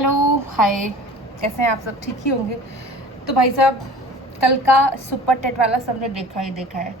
Hello hi, कैसे हैं आप सब? ठीक ही होंगे। तो भाई साहब, कल का सुपर टेट वाला सबने देखा है।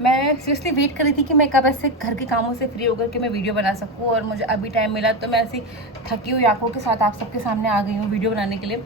मैं सीरियसली वेट कर रही थी कि मैं कब ऐसे घर के कामों से फ्री होकर के मैं वीडियो बना सकूं, और मुझे अभी टाइम मिला तो मैं ऐसी थकी हुई आंखों के साथ आप सबके सामने आ गई हूँ वीडियो बनाने के लिए।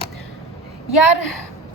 यार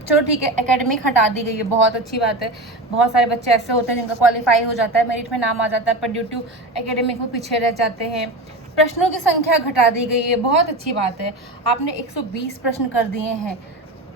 चलो ठीक है, एकेडमिक हटा दी गई है, बहुत अच्छी बात है। बहुत सारे बच्चे ऐसे होते हैं जिनका क्वालिफाई हो जाता है, मेरिट में नाम आ जाता है, पर ड्यू टू एकेडमिक में पीछे रह जाते हैं। प्रश्नों की संख्या घटा दी गई है, बहुत अच्छी बात है। आपने 120 प्रश्न कर दिए हैं,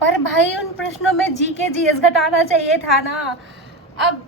पर भाई उन प्रश्नों में जीके जीएस घटाना चाहिए था ना। अब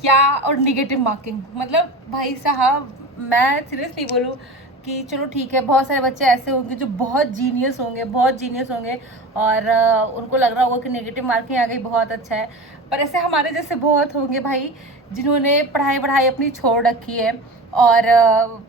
क्या, और निगेटिव मार्किंग, मतलब भाई साहब मैं सीरियसली बोलूँ कि चलो ठीक है, बहुत सारे बच्चे ऐसे होंगे जो बहुत जीनियस होंगे और उनको लग रहा होगा कि नेगेटिव मार्किंग आ गई, बहुत अच्छा है। पर ऐसे हमारे जैसे बहुत होंगे भाई जिन्होंने पढ़ाई अपनी छोड़ रखी है, और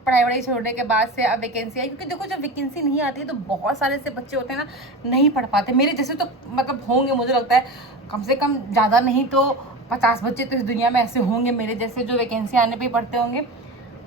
पढ़ाई छोड़ने के बाद से अब वैकेंसी आई। क्योंकि देखो, जब वैकेंसी नहीं आती है तो बहुत सारे ऐसे बच्चे होते हैं ना, नहीं पढ़ पाते। मेरे जैसे तो मतलब होंगे, मुझे लगता है कम से कम ज़्यादा नहीं तो 50 बच्चे तो इस दुनिया में ऐसे होंगे मेरे जैसे, जो वैकेंसी आने पे पढ़ते होंगे।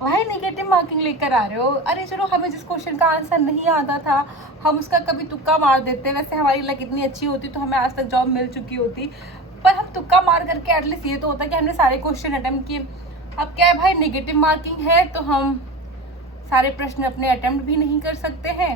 भाई नेगेटिव मार्किंग लेकर आ रहे हो? अरे चलो, हमें जिस क्वेश्चन का आंसर नहीं आता था हम उसका कभी तुक्का मार देते। वैसे हमारी लक इतनी अच्छी होती तो हमें आज तक जॉब मिल चुकी होती, पर हम तुक्का मार करके एटलीस्ट ये तो होता कि हमने सारे क्वेश्चन अटेम्प्ट किए। अब क्या है भाई, नेगेटिव मार्किंग है तो हम सारे प्रश्न अपने अटेम्प्ट भी नहीं कर सकते हैं।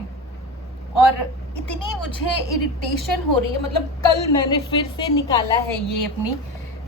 और इतनी मुझे इरिटेशन हो रही है, मतलब कल मैंने फिर से निकाला है ये अपनी,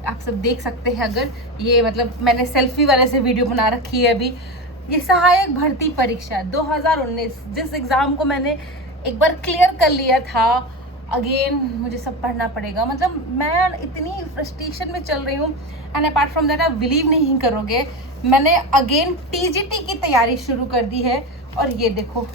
आप सब देख सकते हैं अगर ये, मतलब मैंने सेल्फी वाले से वीडियो बना रखी है अभी। ये सहायक भर्ती परीक्षा 2019, जिस एग्ज़ाम को मैंने एक बार क्लियर कर लिया था, अगेन मुझे सब पढ़ना पड़ेगा। मतलब मैं इतनी फ्रस्ट्रेशन में चल रही हूँ। एंड अपार्ट फ्रॉम दैट, आप बिलीव नहीं करोगे, मैंने अगेन टीजीटी की तैयारी शुरू कर दी है। और ये देखो,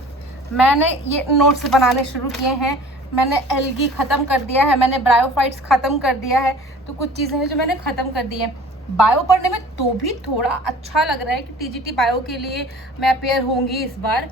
मैंने ये नोट्स बनाने शुरू किए हैं, मैंने एल्गी ख़त्म कर दिया है, मैंने ब्रायोफाइट्स ख़त्म कर दिया है। तो कुछ चीज़ें हैं जो मैंने ख़त्म कर दी हैं। बायो पढ़ने में तो भी थोड़ा अच्छा लग रहा है कि टीजीटी बायो के लिए मैं अपेयर होंगी इस बार,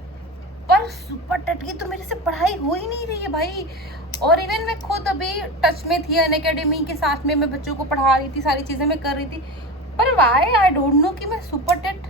पर सुपर टेट की तो मेरे से पढ़ाई हो ही नहीं रही है भाई। और इवन मैं खुद अभी टच में थी अनअकैडमी के साथ में, मैं बच्चों को पढ़ा रही थी, सारी चीज़ें मैं कर रही थी, पर वाई आई डोंट नो कि मैं सुपर टेट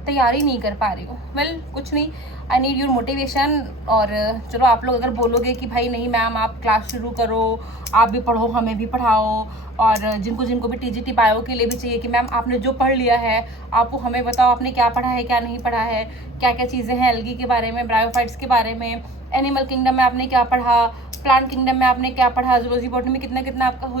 तैयारी नहीं कर पा रही हूँ। वेल कुछ नहीं, आई नीड योर मोटिवेशन। और चलो, आप लोग अगर बोलोगे कि भाई नहीं मैम आप क्लास शुरू करो, आप भी पढ़ो, हमें भी पढ़ाओ, और जिनको जिनको भी टीजीटी बायो के लिए भी चाहिए कि मैम आपने जो पढ़ लिया है आप वो हमें बताओ, आपने क्या पढ़ा है क्या नहीं पढ़ा है, क्या क्या चीज़ें हैं एल्गी के बारे में, ब्रायोफाइट्स के बारे में, एनिमल किंगडम में आपने क्या पढ़ा, प्लांट किंगडम में आपने क्या पढ़ा, जूलॉजी बॉटनी में कितना कितना आपका हो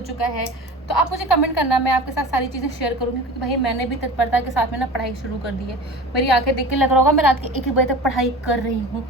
चुका है। तो आप मुझे कमेंट करना, मैं आपके साथ सारी चीज़ें शेयर करूँगी। क्योंकि भाई मैंने भी तत्परता के साथ में ना पढ़ाई शुरू कर दी है। मेरी आंखें देख के लग रहा होगा मैं रात के 1 बजे तक पढ़ाई कर रही हूँ।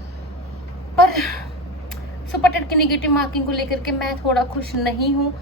पर सुपर टेट की नेगेटिव मार्किंग को लेकर के मैं थोड़ा खुश नहीं हूँ।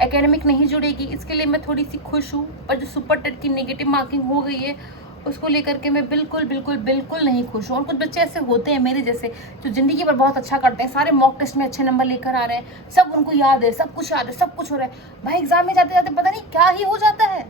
एकेडमिक नहीं जुड़ेगी इसके लिए मैं थोड़ी सी खुश हूँ, पर जो सुपर टेट की नेगेटिव मार्किंग हो गई है उसको लेकर के मैं बिल्कुल नहीं खुश हूँ। और कुछ बच्चे ऐसे होते हैं मेरे जैसे जो ज़िंदगी पर बहुत अच्छा करते हैं, सारे मॉक टेस्ट में अच्छे नंबर लेकर आ रहे हैं, सब उनको याद है, सब कुछ याद है, सब कुछ हो रहा है। भाई एग्ज़ाम में जाते जाते पता नहीं क्या ही हो जाता है।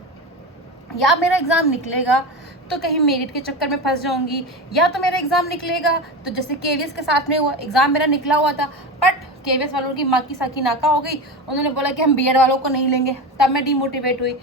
या मेरा एग्ज़ाम निकलेगा तो कहीं मेरिट के चक्कर में फंस जाऊंगी, या तो मेरा एग्ज़ाम निकलेगा तो जैसे केवीएस के साथ में हुआ, एग्ज़ाम मेरा निकला हुआ था बट केवीएस वालों की माँ की साकी नाका हो गई, उन्होंने बोला कि हम बीएड वालों को नहीं लेंगे, तब मैं डिमोटिवेट हुई।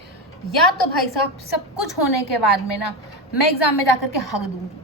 या तो भाई साहब सब कुछ होने के बाद में ना मैं एग्ज़ाम में जाकर के हक दूंगी।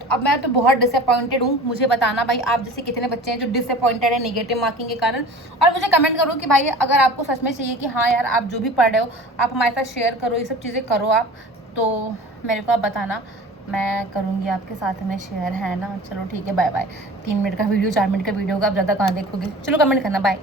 तो अब मैं तो बहुत डिसअपॉइंटेड हूँ। मुझे बताना भाई, आप जैसे कितने बच्चे हैं जो डिसअपॉइंटेड है नेगेटिव मार्किंग के कारण, और मुझे कमेंट करो कि भाई अगर आपको सच में चाहिए कि हाँ यार आप जो भी पढ़ रहे हो आप हमारे साथ शेयर करो, ये सब चीज़ें करो आप, तो मेरे को आप बताना, मैं करूँगी आपके साथ में शेयर, है ना। चलो ठीक है, बाय बाय। 3 मिनट का वीडियो, 4 मिनट का वीडियो होगा, आप ज़्यादा कहाँ देखोगे। चलो कमेंट करना, बाय।